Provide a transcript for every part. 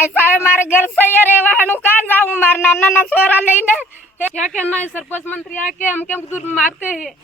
ऐसा है हमारे घर से ये रे वहां कहाँ जाऊँ हमारे नाना ना सोरा लेने। क्या कहना है सरपंच मंत्री आके हमके दूर मारते हैं,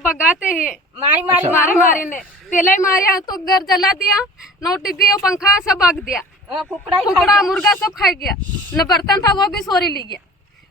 भगाते हैं, मारी मारी मारे मारे ने पहले ही मारे तो घर जला दिया, नोटी भी पंखा सब भाग दिया, कुकड़ा मुर्गा सब खा गया, न बर्तन था वो भी सोरी ली गया।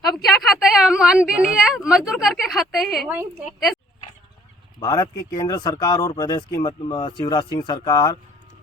अब क्या खाते हैं हम, अन्न भी नहीं है, मजदूर करके खाते हैं। भारत की केंद्र सरकार और प्रदेश की शिवराज सिंह सरकार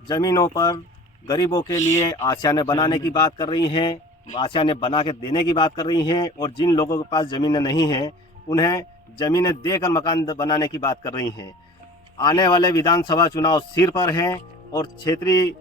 जमीनों पर गरीबों के लिए आशियाने बनाने की बात कर रही हैं, आशियाने बना के देने की बात कर रही हैं, और जिन लोगों के पास ज़मीनें नहीं हैं उन्हें ज़मीनें देकर मकान बनाने की बात कर रही हैं। आने वाले विधानसभा चुनाव सिर पर हैं और क्षेत्रीय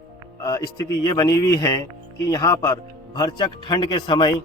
स्थिति ये बनी हुई है कि यहाँ पर भरचक ठंड के समय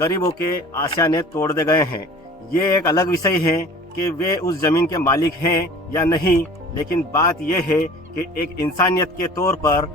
गरीबों के आशियाने तोड़ दे गए हैं। ये एक अलग विषय है कि वे उस ज़मीन के मालिक हैं या नहीं, लेकिन बात यह है कि एक इंसानियत के तौर पर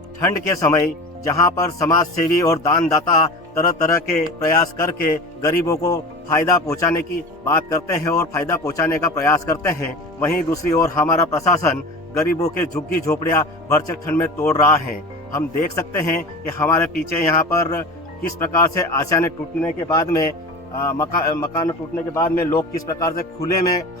ठंड के समय जहां पर समाज सेवी और दानदाता तरह तरह के प्रयास करके गरीबों को फायदा पहुंचाने की बात करते हैं और फायदा पहुंचाने का प्रयास करते हैं, वहीं दूसरी ओर हमारा प्रशासन गरीबों के झुग्गी झोपड़ियां भरचक ठंड में तोड़ रहा है। हम देख सकते हैं कि हमारे पीछे यहाँ पर किस प्रकार से आशियाने टूटने के बाद में मकान टूटने के बाद में लोग किस प्रकार से खुले में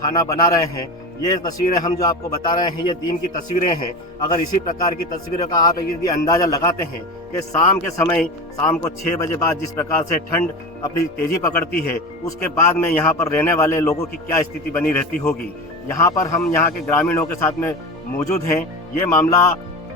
खाना बना रहे हैं। ये तस्वीरें हम जो आपको बता रहे हैं ये दिन की तस्वीरें हैं। अगर इसी प्रकार की तस्वीरों का आप यदि अंदाजा लगाते हैं कि शाम के समय, शाम को 6 बजे बाद जिस प्रकार से ठंड अपनी तेजी पकड़ती है, उसके बाद में यहाँ पर रहने वाले लोगों की क्या स्थिति बनी रहती होगी। यहाँ पर हम यहाँ के ग्रामीणों के साथ में मौजूद हैं। ये मामला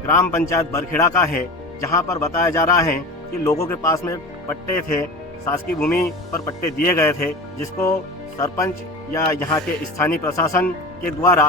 ग्राम पंचायत बरखेड़ा का है, जहाँ पर बताया जा रहा है कि लोगों के पास में पट्टे थे, शासकीय भूमि पर पट्टे दिए गए थे, जिसको सरपंच या यहाँ के स्थानीय प्रशासन के द्वारा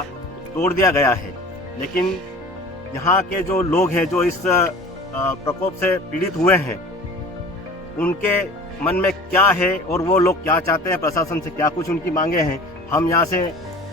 तोड़ दिया गया है। लेकिन यहाँ के जो लोग हैं जो इस प्रकोप से पीड़ित हुए हैं, उनके मन में क्या है और वो लोग क्या चाहते हैं, प्रशासन से क्या कुछ उनकी मांगे हैं, हम यहाँ से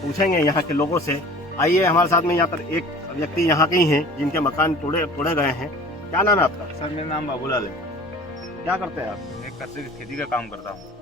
पूछेंगे यहाँ के लोगों से। आइए हमारे साथ में यहाँ पर एक व्यक्ति यहाँ के ही हैं जिनके मकान तोड़े गए हैं। क्या नाम है आपका? सर मेरा नाम बाबूलाल है। क्या करते हैं आप? मैं कच्चे खेती का काम करता हूँ।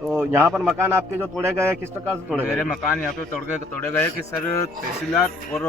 तो यहाँ पर मकान आपके जो तोड़े गए किस प्रकार से तोड़े गए? मेरे मकान यहाँ पे तोड़े गए कि सर तहसीलदार और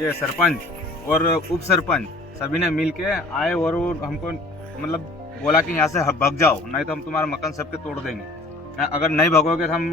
ये सरपंच और उप सरपंच सभी ने मिल के आए और हमको मतलब बोला कि यहाँ से भग जाओ, नहीं तो हम तुम्हारा मकान सबके तोड़ देंगे। अगर नहीं भगोगे तो हम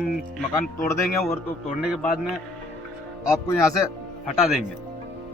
मकान तोड़ देंगे और तो तोड़ने के बाद में आपको यहाँ से हटा देंगे।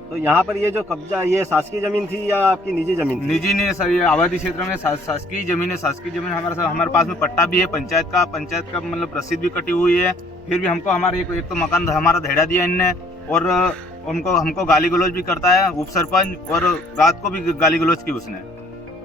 तो यहाँ पर ये जो कब्जा, ये शासकीय जमीन थी या आपकी निजी जमीन थी? निजी नहीं सर, ये आबादी क्षेत्र में शासकीय जमीन है। शासकीय जमीन हमारे पास में पट्टा भी है, पंचायत का मतलब रसीद भी कटी हुई है। फिर भी हमको हमारे एक तो मकान हमारा धेड़ा दिया इनने, और हमको गाली गलौज भी करता है उप सरपंच, और रात को भी गाली गलौज की उसने।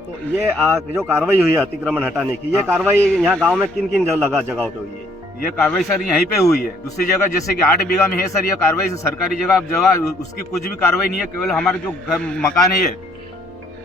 तो ये जो कार्रवाई हुई है अतिक्रमण हटाने की, ये कार्रवाई यहाँ गाँव में किन किन जगहों पे हुई है? ये कार्रवाई सर यहीं पे हुई है। दूसरी जगह जैसे कि 8 बीघा में है सर ये कार्रवाई, सरकारी जगह उसकी कुछ भी कार्रवाई नहीं है। केवल हमारे जो घर मकान है, ये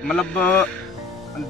मतलब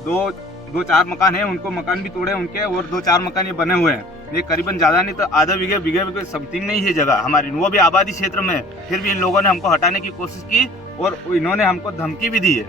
2-4 मकान है, उनको मकान भी तोड़े उनके, और 2-4 मकान ये बने हुए हैं। ये करीबन ज्यादा नहीं तो आधा बीघे समथिंग नहीं है जगह हमारी, वो भी आबादी क्षेत्र में। फिर भी इन लोगों ने हमको हटाने की कोशिश की और इन्होंने हमको धमकी भी दी है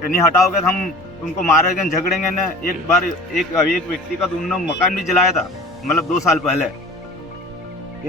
कि नहीं हटाओगे तो हम तुमको मारेंगे, झगड़ेंगे न। एक बार एक व्यक्ति का तो उन्होंने मकान भी जलाया था, मतलब 2 साल पहले।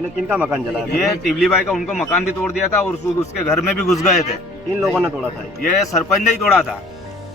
किनका मकान जला? ये टिबली बाई का, उनको मकान भी तोड़ दिया था और उसके घर में भी घुस गए थे। इन लोगों ने तोड़ा था? ये सरपंच ने ही तोड़ा था,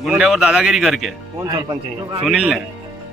गुंडे और दादागिरी करके। कौन सरपंच है? सुनील ने।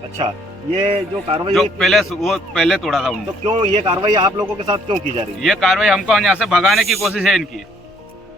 अच्छा, ये जो कार्रवाई जो पहले तोड़ा था उनको। तो क्यों ये कार्रवाई आप लोगों के साथ क्यों की जा रही है? ये कार्रवाई हमको यहाँ से भगाने की कोशिश है इनकी।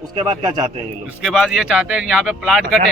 उसके बाद क्या चाहते हैं ये लोग? उसके बाद ये चाहते हैं यहाँ पे प्लाट कटे।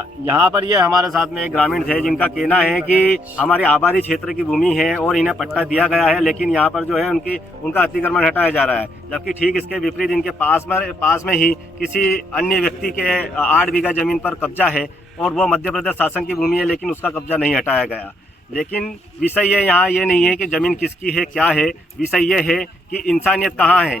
यहाँ पर ये हमारे साथ में एक ग्रामीण थे जिनका कहना है कि हमारी आबादी क्षेत्र की भूमि है और इन्हें पट्टा दिया गया है, लेकिन यहाँ पर जो है उनका अतिक्रमण हटाया जा रहा है। जबकि ठीक इसके विपरीत इनके पास में ही किसी अन्य व्यक्ति के 8 बीघा जमीन पर कब्जा है और वो मध्य प्रदेश शासन की भूमि है, लेकिन उसका कब्जा नहीं हटाया गया। लेकिन विषय ये यहाँ ये नहीं है कि जमीन किसकी है क्या है, विषय ये है कि इंसानियत कहाँ है,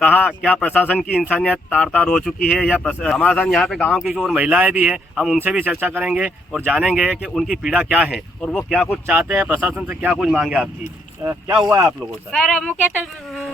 क्या प्रशासन की इंसानियत तार हो चुकी है, या हमारे साथ यहाँ पे गांव की जो और महिलाएं भी हैं, हम उनसे भी चर्चा करेंगे और जानेंगे कि उनकी पीड़ा क्या है और वो क्या कुछ चाहते हैं, प्रशासन से क्या कुछ मांगे आपकी। क्या हुआ है आप लोगों से? सर मुके तो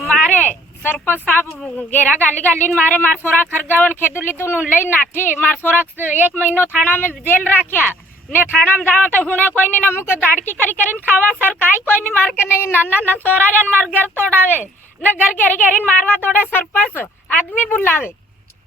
मारे सरपंच साहब गेरा गाली मारे, मार सोरा खरगावन खेदुलिदुन लई नाठी, मार सोरा 1 महीनो थाना में जेल राख्या ने। थाना में जाओ तो हुने कोई नहीं ना, मुके दाड़की करी खावा सर, कोई नहीं मार के नहीं, नाना ना सोरा जन मार घर तोड़ावे न, घर घेरी मारवा तोड़े, सरपंच आदमी बुलावे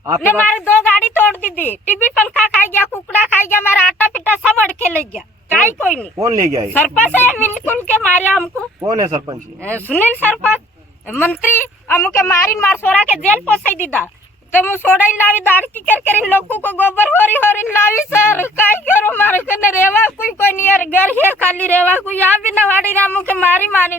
आपके ने पास मारे 2 गाड़ी तोड़ दी थी, टीवी पंखा खाई गया, कुकड़ा खाई गया, हमारा आटा पिटा सब अड़के ले गया। काई कोई नहीं, कौन ले गया ये? सरपंच है मिलकुल के मारे हमको। कौन है सरपंच ये? सुनील सरपंच मंत्री हमके मारी मार सोरा के जेल पोसे दीदा तो मु सोड़ा लावी दाड़की कर इन लोगों को गोबर होरी लावी सर काई करो मारे कने रेवा कोई नहीं यार घर ही खाली रेवा कोई यहाँ भी नवाड़ी रामू के मारी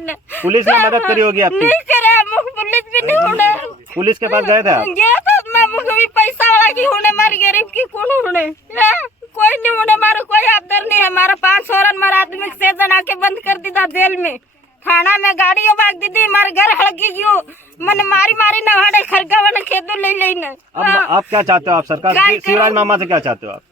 ने पुलिस ने मदद करी होगी आपकी? नहीं करे मुख पुलिस भी नहीं होने पुलिस के पास गए थे आप? गया तो मैं मुख भी पैसा वाला की होने मारी गरीब की कौन होने कोई नहीं होने मारो कोई आदर नहीं है। हमारा 5 औरत मारा आदमी से जना के बंद कर दी था जेल में, थाना में गाड़ियों भाग दीदी, हमारे घर हड़की गयो मन मारी नहाड़े खरगावन खेदो ले लेना। अब आप क्या चाहते हो? आप सरकार शिवराज मामा से क्या चाहते हो आप?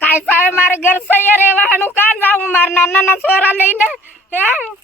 कैसा है हमारे घर से ये रे वहां कान जाऊं मार नाना ना सोरा लेने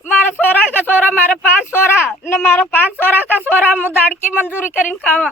मारा सोरा का सोरा मारे 5 सोरा न मारा 5 सोरा का सोरा मु दाड़ की मंजूरी करिन खावा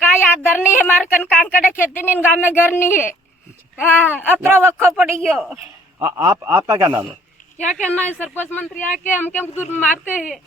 का याद दर नहीं है मार कन कांकड़े खेती नहीं गांव में घर नहीं है। हां अतरो वक्खो पड़ी गयो। आपका क्या नाम है? क्या कहना है? सरपंच मंत्री आके हमके दूर मारते हैं,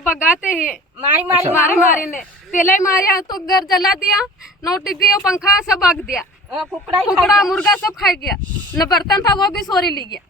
भगाते हैं, मारी ने पहले मारे तो घर जला दिया, न टीवी और पंखा सब भाग दिया, कुकड़ा मुर्गा सब खा गया, न बर्तन था वो भी चोरी ली गया।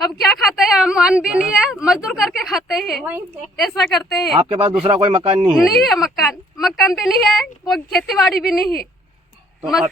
अब क्या खाते हैं? हम अन्न भी नहीं है, मजदूर करके खाते हैं, ऐसा करते हैं। आपके पास दूसरा कोई मकान नहीं है? नहीं है मकान भी नहीं है, कोई खेती बाड़ी भी नहीं है। तो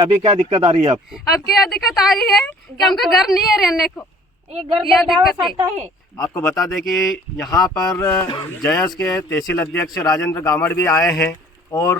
अभी क्या दिक्कत आ रही है आपको? अब क्या दिक्कत आ रही है कि हमका घर नहीं है रहने को, ये दिक्कत है। आपको बता दें कि यहाँ पर जयस के तहसील अध्यक्ष राजेंद्र गामड़ भी आए हैं और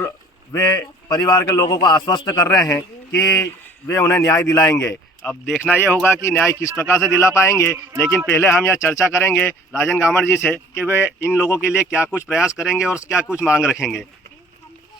वे परिवार के लोगों को आश्वस्त कर रहे हैं कि वे उन्हें न्याय दिलाएंगे। अब देखना ये होगा कि न्याय किस प्रकार से दिला पाएंगे, लेकिन पहले हम यह चर्चा करेंगे राजेंद्र गामड़ जी से कि वे इन लोगों के लिए क्या कुछ प्रयास करेंगे और क्या कुछ मांग रखेंगे।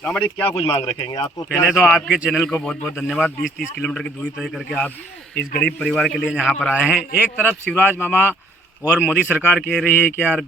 गामड़ जी क्या कुछ मांग रखेंगे? आपको पहले तो आपके चैनल को बहुत बहुत धन्यवाद। 20-30 किलोमीटर की दूरी तय करके आप इस गरीब परिवार के लिए यहाँ पर आए हैं। एक तरफ शिवराज मामा और मोदी सरकार कह रही है कि यार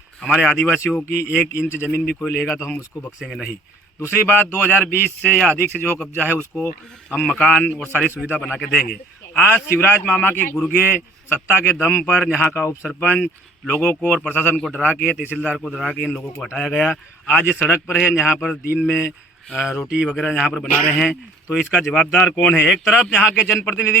हमारे आदिवासियों की 1 इंच ज़मीन भी कोई लेगा तो हम उसको बख्शेंगे नहीं। दूसरी बात 2020 से या अधिक से जो कब्जा है उसको हम मकान और सारी सुविधा बना के देंगे। आज शिवराज मामा के गुर्गे सत्ता के दम पर यहाँ का उप सरपंच लोगों को और प्रशासन को डरा के, तहसीलदार को डरा के इन लोगों को हटाया गया। आज ये सड़क पर है, यहाँ पर दिन में रोटी वगैरह यहाँ पर बना रहे हैं, तो इसका जवाबदार कौन है? एक तरफ यहाँ के जनप्रतिनिधि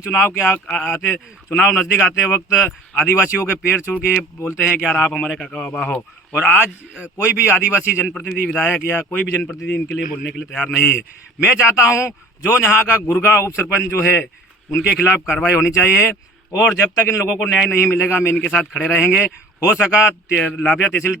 चुनाव के चुनाव नज़दीक आते वक्त आदिवासियों के पैर छू के बोलते हैं कि यार आप हमारे काका बाबा हो, और आज कोई भी आदिवासी जनप्रतिनिधि विधायक या कोई भी जनप्रतिनिधि इनके लिए बोलने के लिए तैयार नहीं है। मैं चाहता हूँ जो यहाँ का गुर्गा उप सरपंच जो है उनके खिलाफ कार्रवाई होनी चाहिए, और जब तक इन लोगों को न्याय नहीं मिलेगा हम इनके साथ खड़े रहेंगे। हो सका लाभिया तहसील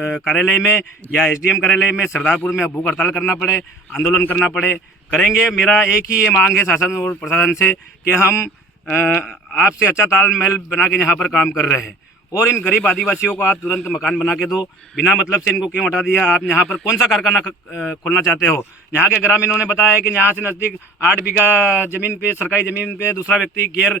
कार्यालय में या एसडीएम कार्यालय में सरदारपुर में भूख हड़ताल करना पड़े, आंदोलन करना पड़े, करेंगे। मेरा एक ही ये मांग है शासन और प्रशासन से कि हम आपसे अच्छा तालमेल बना के यहाँ पर काम कर रहे हैं, और इन गरीब आदिवासियों को आप तुरंत मकान बना के दो। बिना मतलब से इनको क्यों हटा दिया? आप यहाँ पर कौन सा कारखाना खोलना चाहते हो? यहाँ के ग्रामीणों ने बताया है कि यहाँ से नज़दीक 8 बीघा ज़मीन पे, सरकारी ज़मीन पे दूसरा व्यक्ति गैर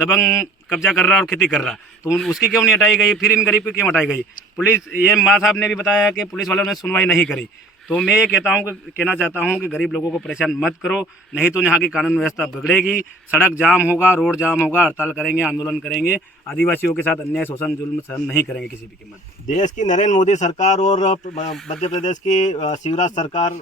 दबंग कब्जा कर रहा और खेती कर रहा, तो उसकी क्यों नहीं हटाई गई? फिर इन गरीब की क्यों हटाई गई? पुलिस, ये माँ साहब ने भी बताया कि पुलिस वालों ने सुनवाई नहीं करी। तो मैं ये कहना चाहता हूँ कि गरीब लोगों को परेशान मत करो, नहीं तो यहाँ की कानून व्यवस्था बिगड़ेगी, सड़क जाम होगा, रोड जाम होगा, हड़ताल करेंगे, आंदोलन करेंगे। आदिवासियों के साथ अन्याय, शोषण, जुल्म सहन नहीं करेंगे किसी भी कीमत। देश की नरेंद्र मोदी सरकार और मध्य प्रदेश की शिवराज सरकार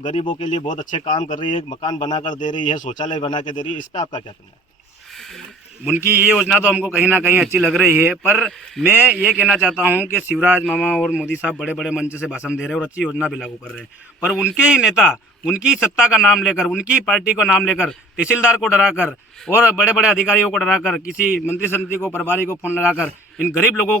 गरीबों के लिए बहुत अच्छे काम कर रही है, मकान बनाकर दे रही है, शौचालय बना के दे रही है, इस पर आपका क्या कहना है? उनकी ये योजना तो हमको कहीं ना कहीं अच्छी लग रही है, पर मैं ये कहना चाहता हूँ कि शिवराज मामा और मोदी साहब बड़े बड़े मंच से भाषण दे रहे हैं और अच्छी योजना भी लागू कर रहे हैं, पर उनके ही नेता उनकी सत्ता का नाम लेकर, उनकी पार्टी को नाम लेकर, तहसीलदार को डराकर और बड़े बड़े अधिकारियों को डराकर, किसी मंत्री समिति को, प्रभारी को फ़ोन लगाकर इन गरीब लोगों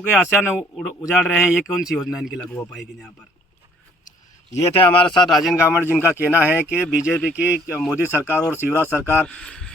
के आसियाने उजाड़ रहे हैं। ये कौन सी योजना इनकी लागू हो पाएगी यहाँ पर? ये थे हमारे साथ राजेंद्र गामड़, जिनका कहना है कि बीजेपी की मोदी सरकार और शिवराज सरकार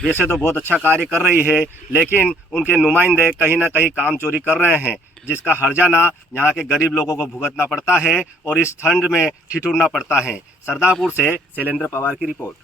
वैसे तो बहुत अच्छा कार्य कर रही है, लेकिन उनके नुमाइंदे कहीं ना कहीं काम चोरी कर रहे हैं, जिसका हर्जाना यहाँ के गरीब लोगों को भुगतना पड़ता है और इस ठंड में ठिठुरना पड़ता है। सरदारपुर से शैलेंद्र पवार की रिपोर्ट।